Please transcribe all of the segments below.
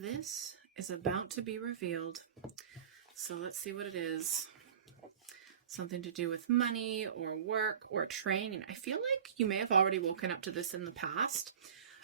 This is about to be revealed. So let's see what it is. Something to do with money or work or training. I feel like you may have already woken up to this in the past.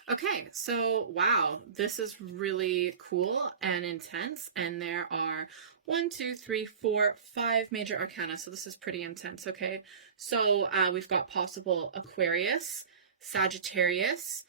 Okay, so wow, this is really cool and intense. And there are 1, 2, 3, 4, 5 major arcana. So this is pretty intense, okay? So we've got possible Aquarius, Sagittarius,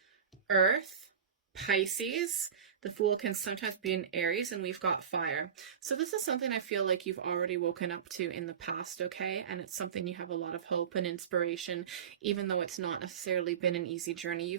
Earth, Pisces. The Fool can sometimes be in Aries, and we've got fire. So this is something I feel like you've already woken up to in the past, okay? And it's something you have a lot of hope and inspiration, even though it's not necessarily been an easy journey.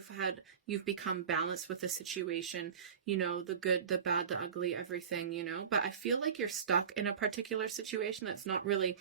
You've become balanced with the situation, you know, the good, the bad, the ugly, everything, you know? But I feel like you're stuck in a particular situation that's not really,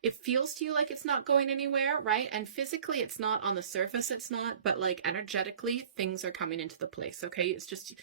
it feels to you like it's not going anywhere, right? And physically it's not, on the surface it's not, but like energetically things are coming into the place, okay? It's just,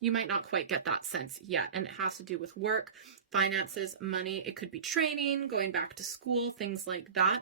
you might not quite get that sense yet. And it has to do with work, finances, money. It could be training, going back to school, things like that.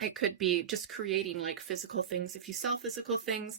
It could be just creating like physical things. If you sell physical things,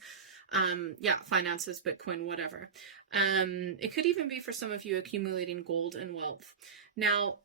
yeah, finances, Bitcoin, whatever. It could even be for some of you accumulating gold and wealth. Now,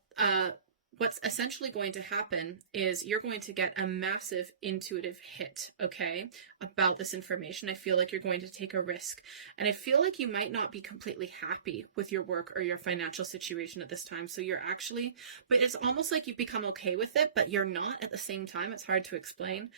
what's essentially going to happen is you're going to get a massive intuitive hit, okay, about this information. I feel like you're going to take a risk. And I feel like you might not be completely happy with your work or your financial situation at this time. So you're actually, but it's almost like you've become okay with it, but you're not at the same time. It's hard to explain.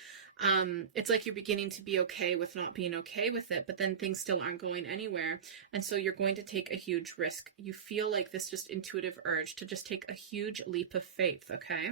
It's like you're beginning to be okay with not being okay with it, but then things still aren't going anywhere. And so you're going to take a huge risk. You feel like this just intuitive urge to just take a huge leap of faith, okay?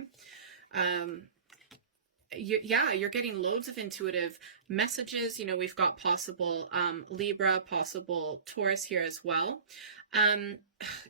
You're getting loads of intuitive messages. You know, we've got possible Libra, possible Taurus here as well.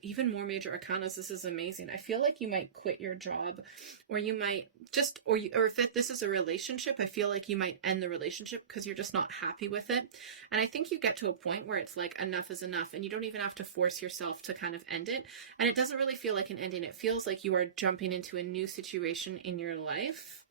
Even more major arcanas. This is amazing. I feel like you might quit your job, or you might just, or if this is a relationship, I feel like you might end the relationship because you're just not happy with it. And I think you get to a point where it's like enough is enough, and you don't even have to force yourself to kind of end it. And it doesn't really feel like an ending. It feels like you are jumping into a new situation in your life,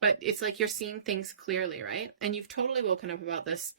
but it's like you're seeing things clearly, right? And you've totally woken up about this.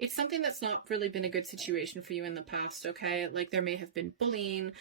It's something that's not really been a good situation for you in the past, okay? Like there may have been bullying,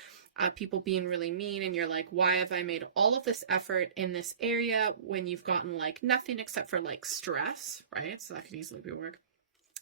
people being really mean, and you're like, why have I made all of this effort in this area when you've gotten like nothing except for like stress, right? So that could easily be work.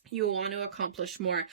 You want to accomplish more.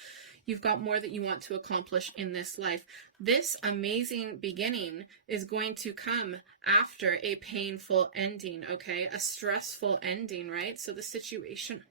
You've got more that you want to accomplish in this life. This amazing beginning is going to come after a painful ending, okay? A stressful ending, right? So the situation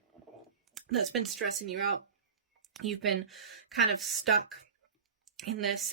that's been stressing you out, you've been kind of stuck in this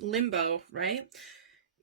limbo, right?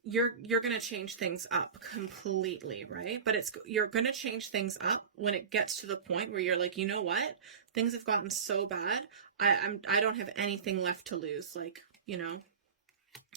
You're going to change things up completely, right? But you're going to change things up when it gets to the point where you're like, you know what? Things have gotten so bad. I don't have anything left to lose. Like, you know,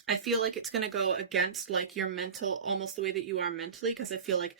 I feel like it's going to go against like your mental, almost the way that you are mentally, because I feel like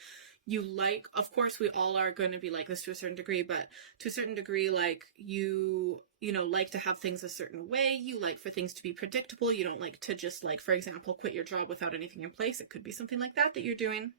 you like, of course we all are going to be like this to a certain degree, but to a certain degree, like you know, like to have things a certain way. You like for things to be predictable. You don't like to just like, for example, quit your job without anything in place. It could be something like that you're doing.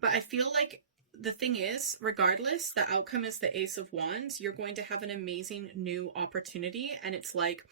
But I feel like the thing is, regardless, the outcome is the Ace of Wands. You're going to have an amazing new opportunity, and it's like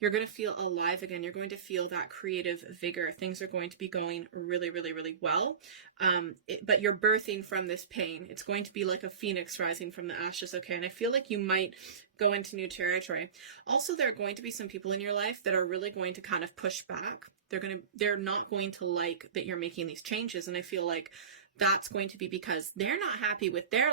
you're going to feel alive again. You're going to feel that creative vigor. Things are going to be going really, really, really well. But you're birthing from this pain. It's going to be like a phoenix rising from the ashes, okay? And I feel like you might go into new territory. Also, there are going to be some people in your life that are really going to kind of push back. They're not going to like that you're making these changes. And I feel like that's going to be because they're not happy with their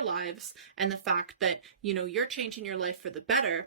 lives, and the fact that, you know, you're changing your life for the better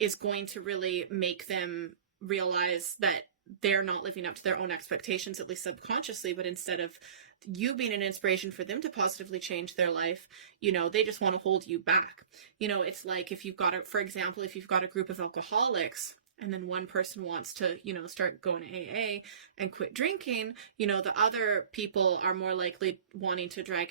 is going to really make them realize that they're not living up to their own expectations, at least subconsciously. But instead of you being an inspiration for them to positively change their life, you know, they just want to hold you back. You know, it's like if you've got for example, if you've got a group of alcoholics, and then one person wants to, you know, start going to AA and quit drinking, you know, the other people are more likely wanting to drag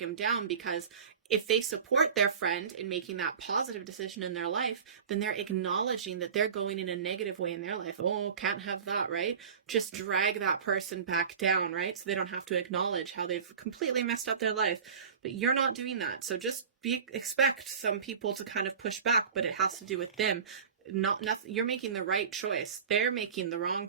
him down, because if they support their friend in making that positive decision in their life, then they're acknowledging that they're going in a negative way in their life. Oh, can't have that, right? Just drag that person back down, right? So they don't have to acknowledge how they've completely messed up their life. But you're not doing that. So just expect some people to kind of push back, but it has to do with them not nothing, you're making the right choice. They're making the wrong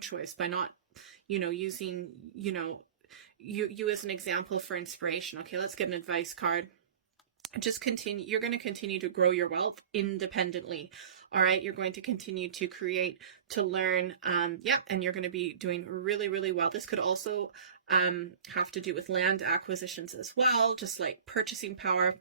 choice by not, using, you as an example for inspiration. Okay, let's get an advice card. Just continue. You're going to continue to grow your wealth independently. All right, you're going to continue to create, to learn, and you're going to be doing really, really well. This could also have to do with land acquisitions as well, just like purchasing power.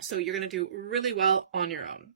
So you're going to do really well on your own.